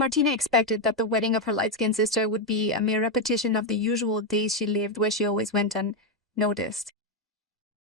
Martina expected that the wedding of her light-skinned sister would be a mere repetition of the usual days she lived where she always went unnoticed.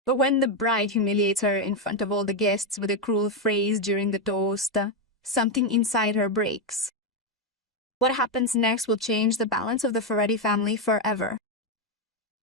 But when the bride humiliates her in front of all the guests with a cruel phrase during the toast, something inside her breaks. What happens next will change the balance of the Ferretti family forever.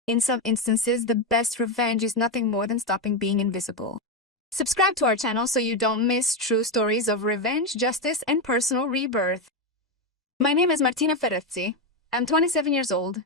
In some instances, the best revenge is nothing more than stopping being invisible. Subscribe to our channel so you don't miss true stories of revenge, justice, and personal rebirth. My name is Martina Ferrezzi. I'm 27 years old.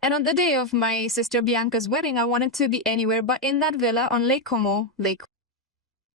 And on the day of my sister Bianca's wedding, I wanted to be anywhere but in that villa on Lake Como, Lake.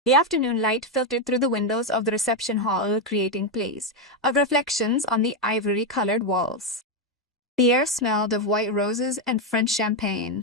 The afternoon light filtered through the windows of the reception hall, creating plays of reflections on the ivory-colored walls. The air smelled of white roses and French champagne.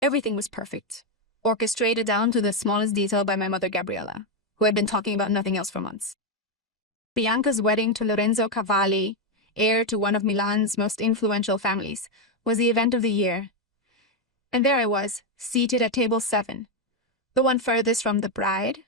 Everything was perfect, orchestrated down to the smallest detail by my mother Gabriella, who had been talking about nothing else for months. Bianca's wedding to Lorenzo Cavalli, heir to one of Milan's most influential families, was the event of the year. And there I was, seated at table 7, the one furthest from the bride,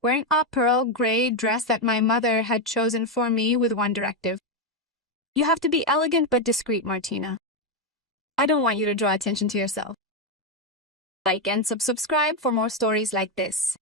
wearing a pearl gray dress that my mother had chosen for me with one directive. You have to be elegant but discreet, Martina. I don't want you to draw attention to yourself. Like and subscribe for more stories like this.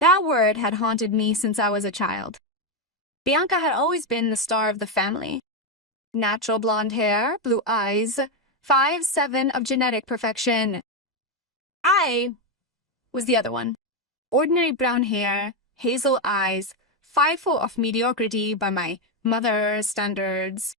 That word had haunted me since I was a child. Bianca had always been the star of the family. Natural blonde hair, blue eyes, 5'7" of genetic perfection. I was the other one. Ordinary brown hair, hazel eyes, 5'4" of mediocrity by my mother's standards.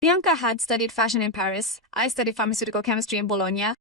Bianca had studied fashion in Paris. I studied pharmaceutical chemistry in Bologna.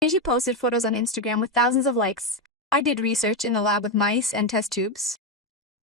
And she posted photos on Instagram with thousands of likes. I did research in the lab with mice and test tubes.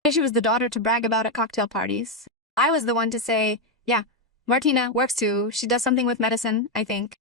And she was the daughter to brag about at cocktail parties. I was the one to say, yeah, Martina works too. She does something with medicine, I think.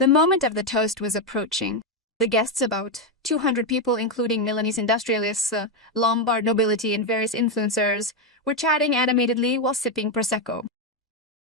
The moment of the toast was approaching. The guests, about 200 people, including Milanese industrialists, Lombard nobility, and various influencers, were chatting animatedly while sipping Prosecco.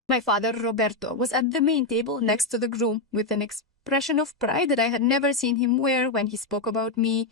My father, Roberto, was at the main table next to the groom with an expression of pride that I had never seen him wear when he spoke about me.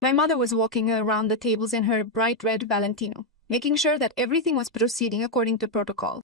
My mother was walking around the tables in her bright red Valentino, making sure that everything was proceeding according to protocol.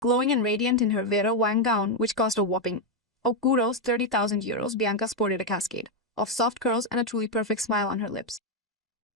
Glowing and radiant in her Vera wine gown, which cost a whopping Okuros 30,000 euros, Bianca sported a cascade of soft curls and a truly perfect smile on her lips.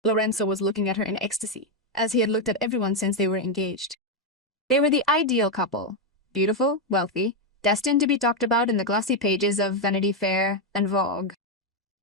Lorenzo was looking at her in ecstasy, as he had looked at everyone since they were engaged. They were the ideal couple, beautiful, wealthy, destined to be talked about in the glossy pages of Vanity Fair and Vogue.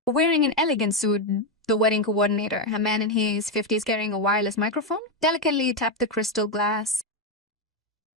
Wearing an elegant suit, the wedding coordinator, a man in his 50s carrying a wireless microphone, delicately tapped the crystal glass.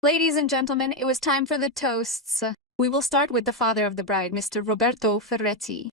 Ladies and gentlemen, it was time for the toasts. We will start with the father of the bride, Mr. Roberto Ferretti.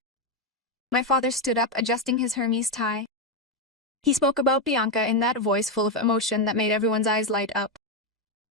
My father stood up, adjusting his Hermes tie. He spoke about Bianca in that voice full of emotion that made everyone's eyes light up.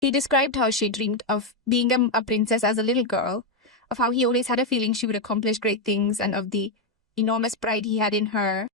He described how she dreamed of being a princess as a little girl, of how he always had a feeling she would accomplish great things, and of the enormous pride he had in her.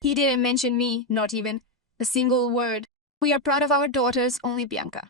He didn't mention me, not even a single word. We are proud of our daughters, only Bianca.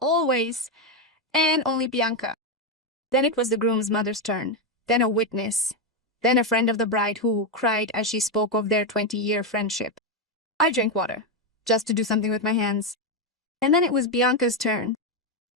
Always, and only Bianca. Then it was the groom's mother's turn, then a witness, then a friend of the bride who cried as she spoke of their 20-year friendship. I drank water, just to do something with my hands. And then it was Bianca's turn.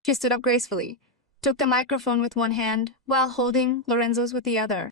She stood up gracefully, took the microphone with one hand, while holding Lorenzo's with the other.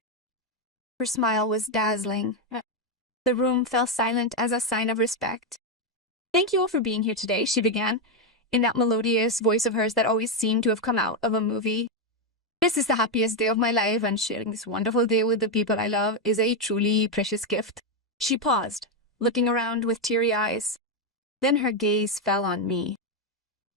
Her smile was dazzling. The room fell silent as a sign of respect. Thank you all for being here today, she began, in that melodious voice of hers that always seemed to have come out of a movie. This is the happiest day of my life, and sharing this wonderful day with the people I love is a truly precious gift. She paused, looking around with teary eyes. Then her gaze fell on me.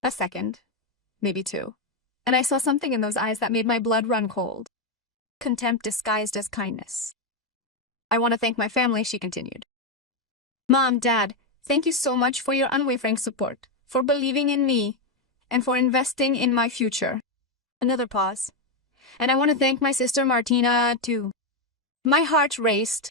A second, maybe 2, and I saw something in those eyes that made my blood run cold. Contempt disguised as kindness. I want to thank my family, she continued. Mom, Dad, thank you so much for your unwavering support, for believing in me, and for investing in my future. Another pause. And I want to thank my sister Martina, too. My heart raced.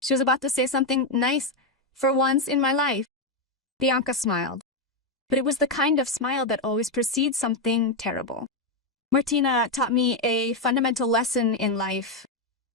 She was about to say something nice for once in my life. Bianca smiled. But it was the kind of smile that always precedes something terrible. Martina taught me a fundamental lesson in life.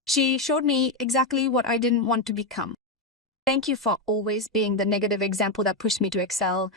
She showed me exactly what I didn't want to become. Thank you for always being the negative example that pushed me to excel.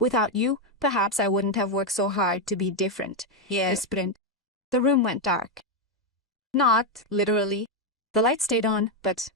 Without you, perhaps I wouldn't have worked so hard to be different. Yeah. The sprint. The room went dark. Not literally. The light stayed on, but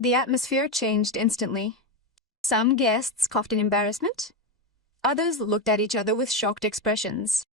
the atmosphere changed instantly. Some guests coughed in embarrassment. Others looked at each other with shocked expressions.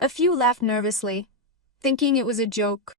A few laughed nervously, thinking it was a joke.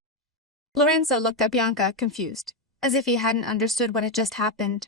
Lorenzo looked at Bianca, confused, as if he hadn't understood what had just happened.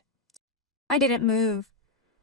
I didn't move,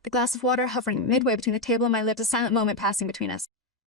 the glass of water hovering midway between the table and my lips, a silent moment passing between us.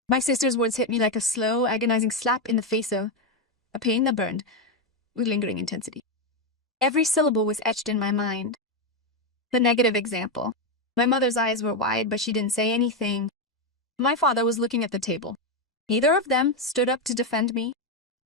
My sister's words hit me like a slow, agonizing slap in the face, a pain that burned with lingering intensity. Every syllable was etched in my mind. The negative example. My mother's eyes were wide, but she didn't say anything. My father was looking at the table. Neither of them stood up to defend me.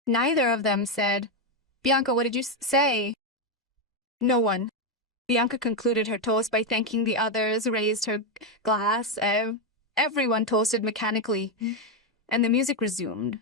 Neither of them said, "Bianca, what did you say?" No one. Bianca concluded her toast by thanking the others, raised her glass. Everyone toasted mechanically, and the music resumed,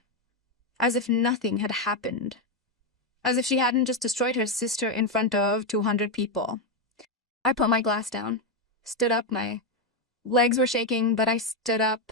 as if nothing had happened. As if she hadn't just destroyed her sister in front of 200 people. I put my glass down, stood up. My legs were shaking, but I stood up.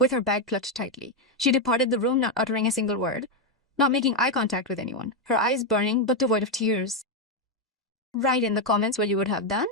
With her bag clutched tightly, she departed the room, not uttering a single word, not making eye contact with anyone, her eyes burning but devoid of tears. Write in the comments what you would have done,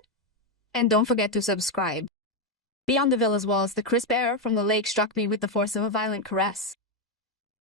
and don't forget to subscribe. Beyond the villa's walls, the crisp air from the lake struck me with the force of a violent caress.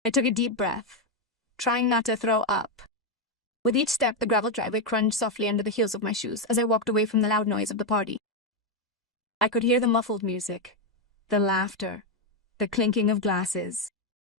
I took a deep breath, trying not to throw up. With each step, the gravel driveway crunched softly under the heels of my shoes as I walked away from the loud noise of the party. I could hear the muffled music, the laughter, the clinking of glasses.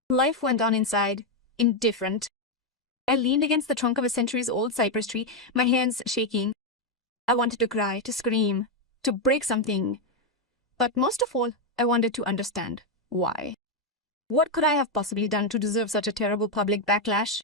Life went on inside, indifferent. I leaned against the trunk of a centuries-old cypress tree, my hands shaking. I wanted to cry, to scream, to break something. But most of all, I wanted to understand why. What could I have possibly done to deserve such a terrible public backlash?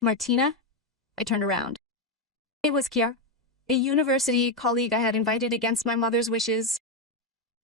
Martina? I turned around. It was Kiara, a university colleague I had invited against my mother's wishes.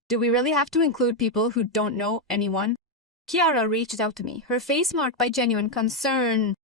Do we really have to include people who don't know anyone? Kiara reached out to me, her face marked by genuine concern.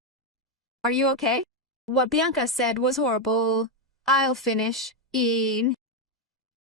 Are you okay? What Bianca said was horrible. I'll finish. It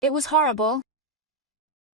was horrible.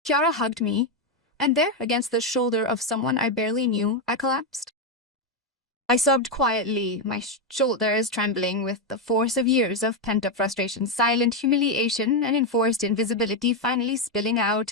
Kiara hugged me, and there, against the shoulder of someone I barely knew, I collapsed. I sobbed quietly, my shoulders trembling with the force of years of pent-up frustration, silent humiliation, and enforced invisibility finally spilling out.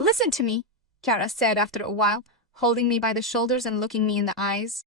Listen to me, Kiara said after a while, holding me by the shoulders and looking me in the eyes.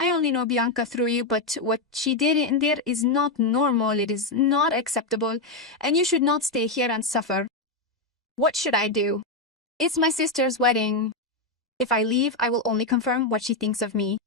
I only know Bianca through you, but what she did in there is not normal, it is not acceptable, and you should not stay here and suffer. What should I do? It's my sister's wedding. If I leave, I will only confirm what she thinks of me.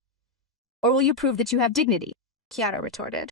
Or will you prove that you have dignity? Kiara retorted.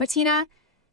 Martina,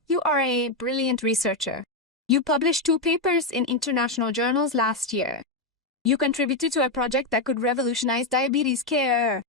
you are a brilliant researcher. You published 2 papers in international journals last year. You contributed to a project that could revolutionize diabetes care.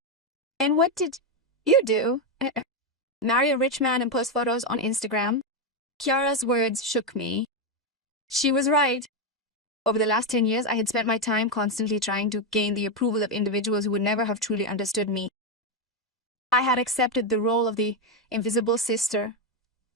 And what did you do? Marry a rich man and post photos on Instagram? Kiara's words shook me. She was right. Over the last 10 years, I had spent my time constantly trying to gain the approval of individuals who would never have truly understood me. I had accepted the role of the invisible sister,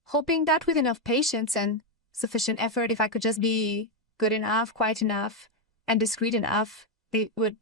hoping that with enough patience and sufficient effort, if I could just be good enough, quiet enough, and discreet enough, they would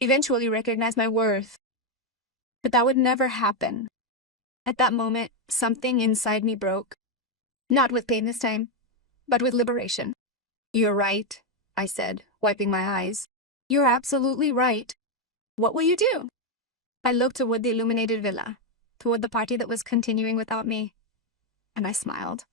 eventually recognize my worth. But that would never happen. At that moment, something inside me broke. Not with pain this time, but with liberation. You're right, I said, wiping my eyes. You're absolutely right. What will you do? I looked toward the illuminated villa, toward the party that was continuing without me, and I smiled.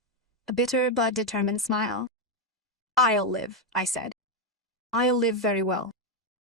A bitter but determined smile. I'll live, I said. I'll live very well.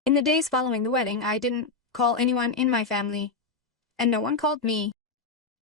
In the days following the wedding, I didn't call anyone in my family, and no one called me.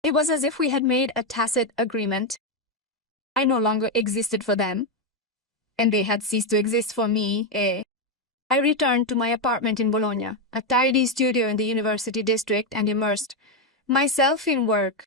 It was as if we had made a tacit agreement. I no longer existed for them, and they had ceased to exist for me, I returned to my apartment in Bologna, a tidy studio in the university district, and immersed myself in work.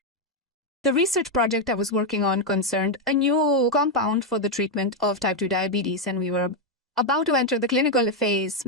The research project I was working on concerned a new compound for the treatment of type 2 diabetes, and we were about to enter the clinical phase.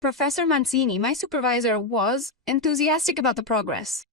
Professor Mancini, my supervisor, was enthusiastic about the progress.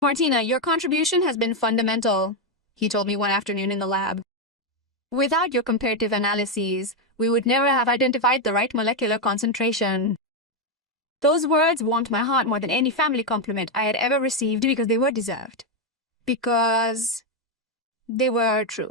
Martina, your contribution has been fundamental, he told me one afternoon in the lab. Without your comparative analyses, we would never have identified the right molecular concentration. Those words warmed my heart more than any family compliment I had ever received because they were deserved. Because they were true.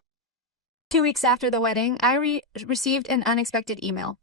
2 weeks after the wedding, I received an unexpected email.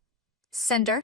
Sender,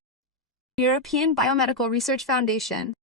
European Biomedical Research Foundation.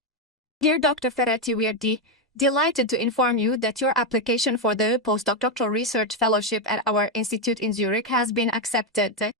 Dear Dr. Ferretti, delighted to inform you that your application for the postdoctoral research fellowship at our institute in Zurich has been accepted.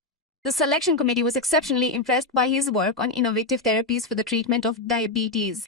The selection committee was exceptionally impressed by his work on innovative therapies for the treatment of diabetes.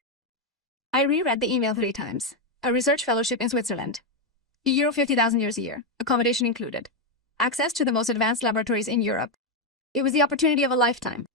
I reread the email 3 times. A research fellowship in Switzerland. Euro 50,000 euros a year, accommodation included. Access to the most advanced laboratories in Europe. It was the opportunity of a lifetime.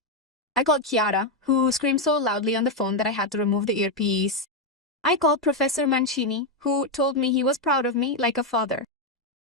I called Chiara, who screamed so loudly on the phone that I had to remove the earpiece. I called Professor Mancini, who told me he was proud of me like a father.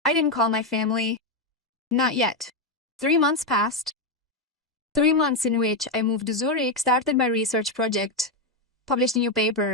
I didn't call my family. Not yet. 3 months passed. 3 months in which I moved to Zurich, started my research project, published a new paper,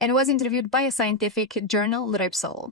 and was interviewed by a scientific journal, Repsol.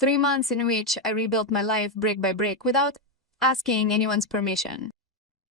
3 months in which I rebuilt my life brick by brick without asking anyone's permission.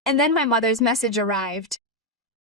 And then my mother's message arrived.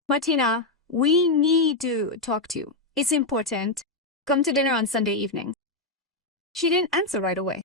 Martina, we need to talk to you. It's important. Come to dinner on Sunday evening. She didn't answer right away.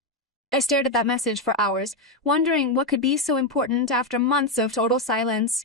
I stared at that message for hours, wondering what could be so important after months of total silence.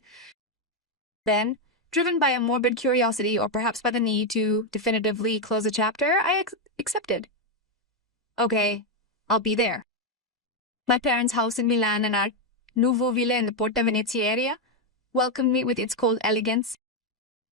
Then, driven by a morbid curiosity or perhaps by the need to definitively close a chapter, I accepted. Okay, I'll be there. My parents' house in Milan and our Nuovo Villa in the Porta Venezia area welcomed me with its cold elegance.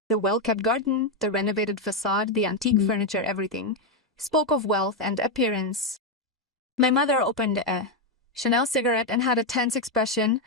The well-kept garden, the renovated facade, the antique furniture, everything spoke of wealth and appearance. My mother opened a Chanel cigarette and had a tense expression.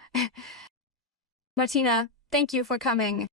Martina, thank you for coming.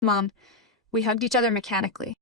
Mom, we hugged each other mechanically.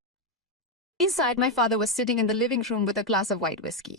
Inside, my father was sitting in the living room with a glass of white whiskey.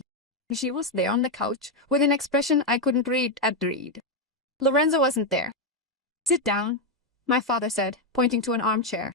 She was there on the couch with an expression I couldn't read. Lorenzo wasn't there. Sit down, my father said, pointing to an armchair.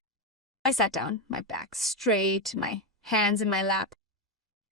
I sat down, my back straight, my hands in my lap.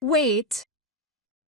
Wait.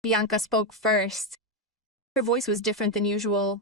Bianca spoke first. Her voice was different than usual,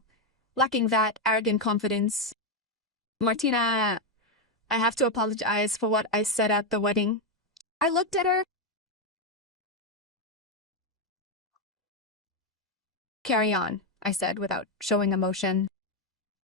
lacking that arrogant confidence. Martina, I have to apologize for what I said at the wedding. I looked at her. Carry on, I said without showing emotion.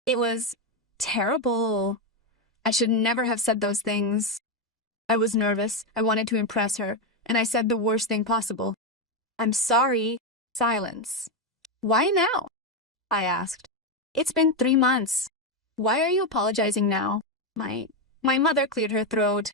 It was terrible. I should never have said those things. I was nervous. I wanted to impress her, and I said the worst thing possible. I'm sorry. Silence. Why now? I asked. It's been 3 months. Why are you apologizing now? My mother cleared her throat.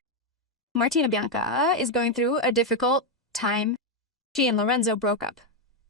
Martina Bianca is going through a difficult time. She and Lorenzo broke up.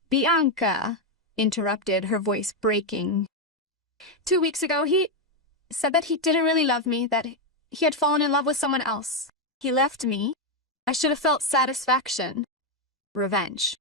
Bianca interrupted, her voice breaking. 2 weeks ago, he said that he didn't really love me, that he had fallen in love with someone else. He left me. I should have felt satisfaction, revenge.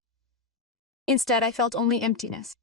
Instead, I felt only emptiness.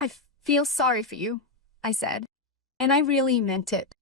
I feel sorry for you, I said, and I really meant it.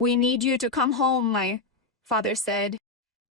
We need you to come home, my father said.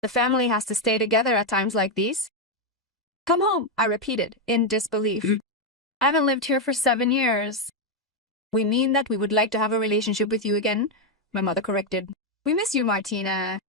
The family has to stay together at times like these. Come home, I repeated, in disbelief. I haven't lived here for 7 years. We mean that we would like to have a relationship with you again, my mother corrected. We miss you, Martina.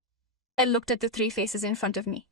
I looked at the 3 faces in front of me.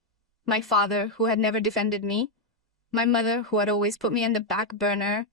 My father, who had never defended me. My mother, who had always put me on the back burner.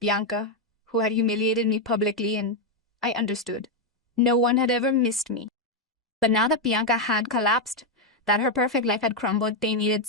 Bianca, who had humiliated me publicly, and I understood. No one had ever missed me. But now that Bianca had collapsed, that her perfect life had crumbled, they needed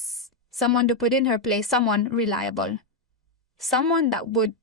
someone to put in her place, someone reliable. Someone that would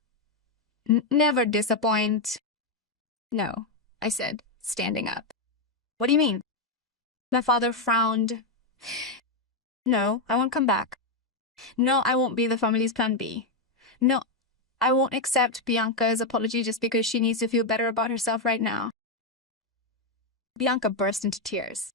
never disappoint. No, I said, standing up. What do you mean? My father frowned. No, I won't come back. No, I won't be the family's plan B. No, I won't accept Bianca's apology just because she needs to feel better about herself right now. Bianca burst into tears.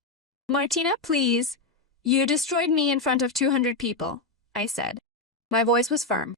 Martina, please. You destroyed me in front of 200 people, I said. My voice was firm.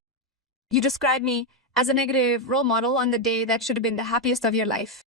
You described me as a negative role model on the day that should have been the happiest of your life.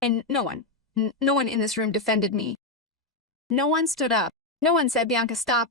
And no one in this room defended me. No one stood up. No one said, Bianca, stop.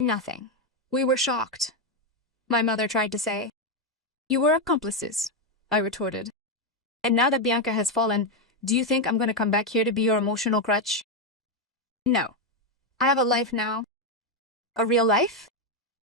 Nothing. We were shocked. My mother tried to say. You were accomplices. I retorted. And now that Bianca has fallen, do you think I'm going to come back here to be your emotional crutch? No. I have a life now. A real life?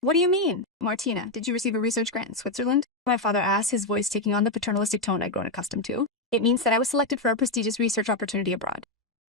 What do you mean? Martina, did you receive a research grant in Switzerland? My father asked, his voice taking on the paternalistic tone I'd grown accustomed to. It means that I was selected for a prestigious research opportunity abroad.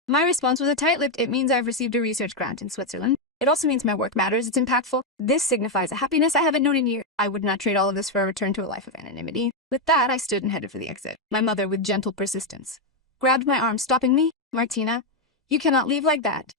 My response was a tight-lipped, it means I've received a research grant in Switzerland. It also means my work matters, it's impactful. This signifies a happiness I haven't known in years. I would not trade all of this for a return to a life of anonymity. With that, I stood and headed for the exit. My mother, with gentle persistence, grabbed my arm, stopping me. Martina, you cannot leave like that.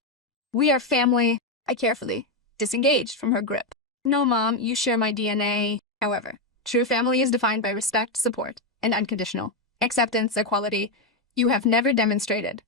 We are family. I carefully disengaged from her grip. No, Mom, you share my DNA. However, true family is defined by respect, support, and unconditional acceptance, equality. You have never demonstrated.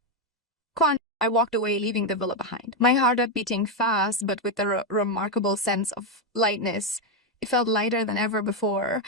Quan, I walked away, leaving the villa behind. My heart up beating fast, but with a remarkable sense of lightness. It felt lighter than ever before.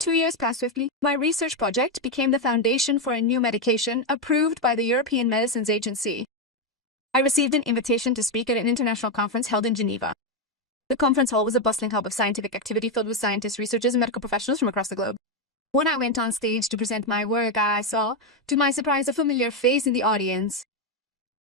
2 years passed swiftly. My research project became the foundation for a new medication approved by the European Medicines Agency. I received an invitation to speak at an international conference held in Geneva. The conference hall was a bustling hub of scientific activity filled with scientists, researchers, and medical professionals from across the globe. When I went on stage to present my work, I saw, to my surprise, a familiar face in the audience.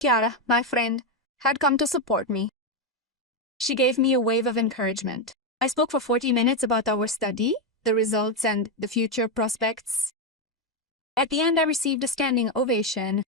Chiara, my friend, had come to support me. She gave me a wave of encouragement. I spoke for 40 minutes about our study, the results, and the future prospects. At the end, I received a standing ovation.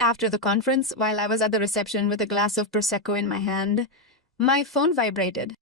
After the conference, while I was at the reception with a glass of Prosecco in my hand, my phone vibrated.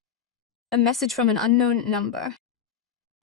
A message from an unknown number.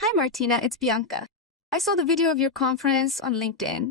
Hi, Martina, it's Bianca. I saw the video of your conference on LinkedIn.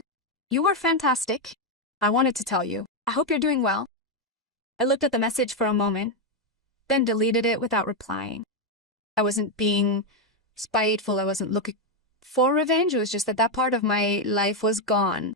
You were fantastic. I wanted to tell you. I hope you're doing well. I looked at the message for a moment, then deleted it without replying. I wasn't being spiteful. I wasn't looking for revenge. It was just that that part of my life was gone.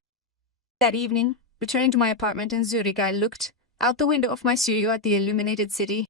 That evening, returning to my apartment in Zurich, I looked out the window of my studio at the illuminated city.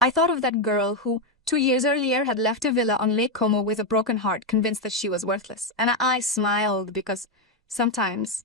I thought of that girl who, 2 years earlier, had left a villa on Lake Como with a broken heart, convinced that she was worthless. And I smiled because sometimes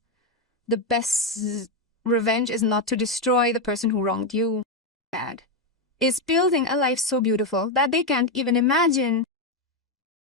the best revenge is not to destroy the person who wronged you. Bad. Is building a life so beautiful that they can't even imagine.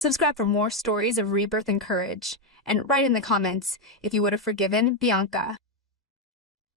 Subscribe for more stories of rebirth and courage. And write in the comments if you would have forgiven Bianca.